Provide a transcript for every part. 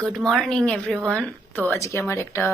Good morning everyone. তো আজকে আমার একটা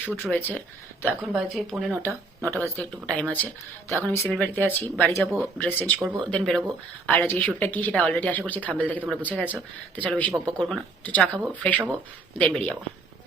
শ্যুট রয়েছে। তো এখন বাজে 9:45, 9টা বাজতে একটু টাইম আছে। তো এখন আমি সিমির বাড়িতে আছি, বাড়ি যাবো, ড্রেস চেঞ্জ করবো, দেন বেরোবো। আর আজকে শ্যুটটা কি সেটা অলরেডি আশা করছি থাম্বনেল দেখে তোমরা বুঝে গেছো। তো চলো বেশি বকবক করবো না, তো চা খাবো, ফ্রেশ হবো, দেন বেরিয়ে যাবো,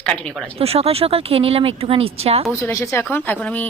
কন্টিনিউ করা যায়। তো সকাল সকাল খেয়ে নিলাম একটুখানি চা। ও চলে এসেছে। এখন এখন আমি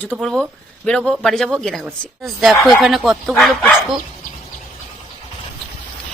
জুতো পরবো, বেরোবো, বাড়ি যাবো, গিয়ে দেখা করছি। দেখো এখানে কতগুলো পুচকু।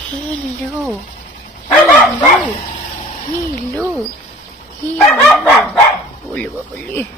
হ্যালো হ্যালো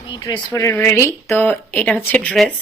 আমি ড্রেস পরে রেডি। তো এটা হচ্ছে ড্রেস,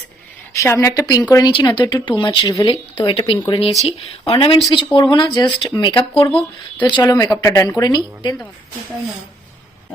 সামনে একটা পিন করে নিয়েছি, নয়তো একটু টু মাচ রিভিলিং, তো এটা পিন করে নিয়েছি। অর্নামেন্টস কিছু পরবো না, জাস্ট মেকআপ করবো। তো চলো মেকআপটা ডান করে নিই, দেন তোমার তাই না।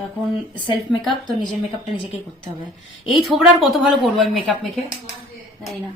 এখন সেলফ মেকআপ, তো নিজের মেকআপটা নিজেকেই করতে হবে। এই থোবড়া আর কত ভালো করবো আমি মেকআপ মেখে, তাই না।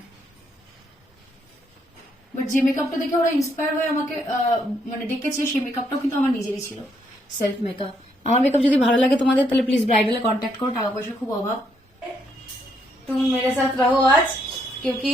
বাট যে মেকআপটা দেখে ওরা ইন্সপায়ার হয়ে আমাকে মানে ডেকেছে, সেই মেকআপটাও কিন্তু আমার নিজেরই ছিল, সেলফ মেকআপ। আমার মেকআপ যদি ভালো লাগে তোমাদের, তাহলে প্লিজ ব্রাইডালে কন্ট্যাক্ট করো, টাকা পয়সা খুব অভাব। तुम मेरे साथ रहो आज, क्योंकि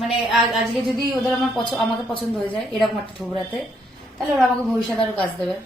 মানে আজকে যদি ওদের আমাকে পছন্দ হয়ে যায় এরকম একটা থোবরাতে, তাহলে ওরা আমাকে ভবিষ্যতে আরো কাজ দেবে,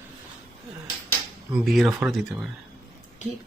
বিয়ের অফারও দিতে পারে। ঠিক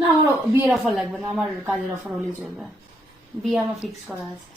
না। আমার বিয়ের অফার লাগবে না, আমার কাজের অফার হলেই চলবে। বিয়ে আমার ফিক্স করা আছে।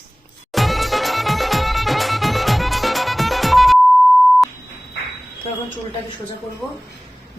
তো এখন চুলটাকে সোজা করব।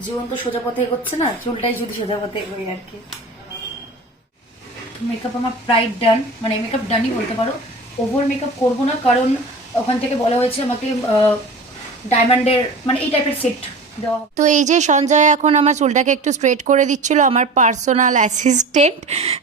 জীবন তো সোজা পথে এগোচ্ছে না, চুলটাই যদি সোজা পথে এগোই আর কি। মেকআপ আমার প্রায় ডান, মানে মেকআপ ডানই বলতে পারো। ওভার মেকআপ করবো না, কারণ ওখান থেকে বলা হয়েছে আমাকে ডায়মন্ডের মানে এই টাইপের সেট দেওয়া। তো এই যে সঞ্জয় এখন আমার চুলটাকে একটু স্ট্রেট করে দিচ্ছিল, আমার পার্সোনাল অ্যাসিস্ট্যান্ট।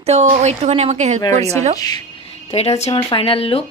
তো ও একটুখানি আমাকে হেল্প করছিল। তো এটা হচ্ছে আমার ফাইনাল লুক।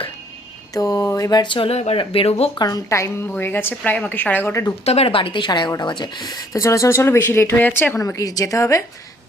তো এবার চলো, এবার বেরোবো, কারণ টাইম হয়ে গেছে প্রায়, আমাকে 11:30 ঢুকতে হবে, আর বাড়িতেই 11:30 বাজে। তো চলো চলো চলো, বেশি লেট হয়ে যাচ্ছে, এখন আমাকে যেতে হবে,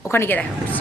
ওখানে গিয়ে দেখা করছি।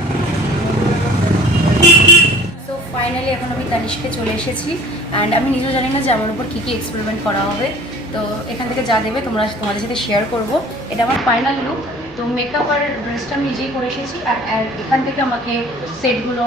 তো ফাইনালি এখন আমি তানিশকে চলে এসেছি, অ্যান্ড আমি নিজেও জানি না যে আমার উপর কী কী এক্সপেরিমেন্ট করা হবে। তো এখান থেকে যা দেবে তোমাদের সাথে শেয়ার করব। এটা আমার ফাইনাল লুক। তো মেকআপ আর ড্রেসটা আমি নিজেই করে এসেছি, আর এখান থেকে আমাকে সেটগুলো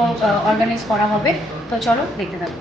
অর্গানাইজ করা হবে। তো চলো দেখতে থাকো।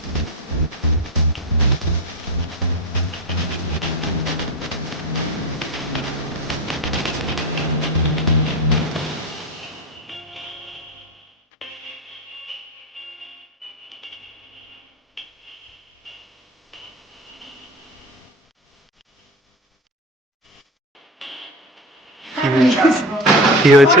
কি হয়েছে?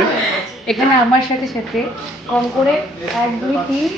এখানে আমার সাথে সাথে কম করে 1 2 3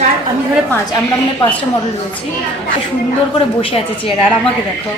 4, আমি ধরে 5, আমরা মানে 5টা মডেল রয়েছি। সুন্দর করে বসে আছে চেয়ার, আর আমাকে দেখো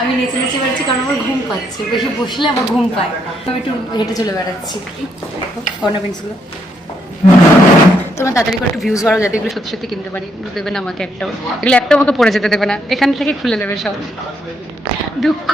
আমি নেচে নেচে বেড়াচ্ছি, কারণ আমার ঘুম পাচ্ছে, বেশি বসলে আমার ঘুম পায়। তো আমি একটু হেঁটে চলে বেড়াচ্ছি। অর্নামেন্টসগুলো তোমরা তাড়াতাড়ি করে একটু ভিউজ বাড়াও, যাতে এগুলো সত্যি সত্যি কিনতে পারি। দেবে না আমাকে একটাও, এগুলো একটাও আমাকে পড়ে যেতে দেবে না, এখান থেকে খুলে নেবে সব। দুঃখ।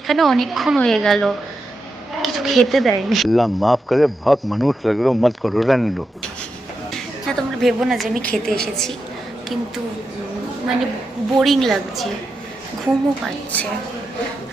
এখানে অনেকক্ষণ হয়ে গেল, কিছু খেতে দেয়নি। अल्लाह माफ करे, बहुत मनुष्य लग रहे हो, मत करो, रहने दो। না তোমরা ভেবো না যে আমি খেতে এসেছি, কিন্তু মানে বোরিং লাগছে, ঘুমও পাচ্ছে।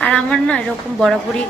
আর আমার না এরকম বরাবরই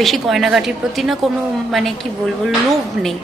বেশি গয়নাগাটির প্রতি না কোনো মানে কি বলবো লোভ নেই।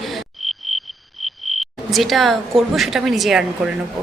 যেটা করব সেটা আমি নিজে আর্ন করে নেবো।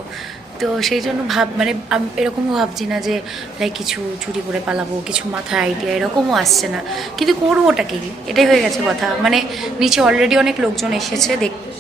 তো সেই জন্য মানে আমি এরকমও ভাবছি না যে লাইক কিছু চুরি করে পালাবো, কিছু মাথায় আইডিয়া এরকমও আসছে না। কিন্তু করবোটা কি, এটাই হয়ে গেছে কথা। মানে নিচে অলরেডি অনেক লোকজন এসেছে,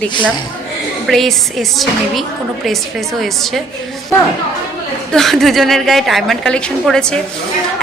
দেখলাম প্রেস এসছে, মেবি কোনো প্রেসও এসছে। তো দুজনের গায়ে ডায়মন্ড কালেকশন পড়েছে,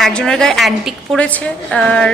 একজনের গায়ে অ্যান্টিক পড়েছে, আর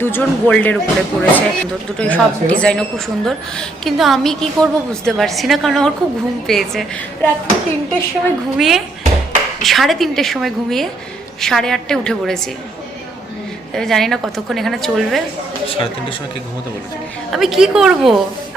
দুজন গোল্ডের উপরে পড়েছে। দুটোই সব ডিজাইনও খুব সুন্দর। কিন্তু আমি কি করব বুঝতে পারছি না, কারণ আমার খুব ঘুম পেয়েছে। রাত্রি 3টের সময় ঘুমিয়ে, 3:30 সময় ঘুমিয়ে 8:30 উঠে পড়েছি। জানি না কতক্ষণ এখানে চলবে। 3:30 সময় কি ঘুমোতে বলেছে? আমি কি করব,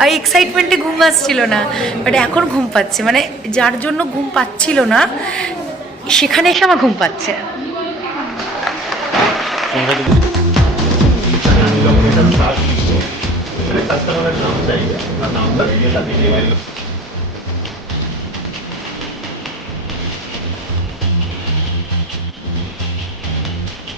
আর এক্সাইটমেন্টে ঘুম আসছিল না, বাট এখন ঘুম পাচ্ছে। মানে যার জন্য ঘুম পাচ্ছিল না সেখানে এসে আমার ঘুম পাচ্ছে।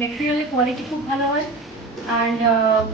মেটেরিয়ালের কোয়ালিটি খুব ভালো হয়, অ্যান্ড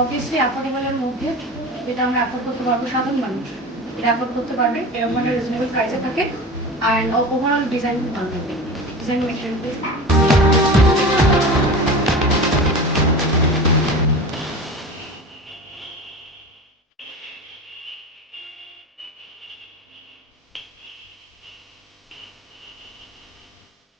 অবভিয়াসলি অ্যাফোর্ডেবলের মধ্যে, যেটা আমরা অ্যাফোর্ড করতে পারবো, সাধারণ মানুষ এটা অ্যাফোর্ড করতে পারবে, এরকম মানে রিজনেবল প্রাইসে থাকে। অ্যান্ড ওভারঅল ডিজাইন খুব ভালো থাকে, ডিজাইন মেটেরিয়াল।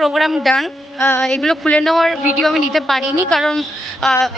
প্রোগ্রাম ডান। এগুলো খুলে নেওয়ার ভিডিও আমি নিতে পারিনি, কারণ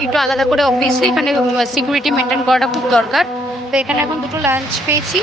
একটু আলাদা করে অবভিয়াসলি এখানে সিকিউরিটি মেনটেন করাটা খুব দরকার। তো এখানে এখন দুটো লাঞ্চ পেয়েছি,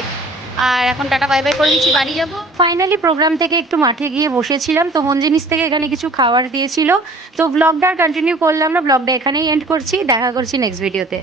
আর এখন টাটা বাই বাই করে দিচ্ছি, বাড়ি যাবো। ফাইনালি প্রোগ্রাম থেকে একটু মাঠে গিয়ে বসেছিলাম, তো মন জিনিস থেকে এখানে কিছু খাবার দিয়েছিল। তো ব্লগটা আর কন্টিনিউ করলাম না, ব্লগটা এখানেই এন্ড করছি। দেখা করছি নেক্সট ভিডিওতে।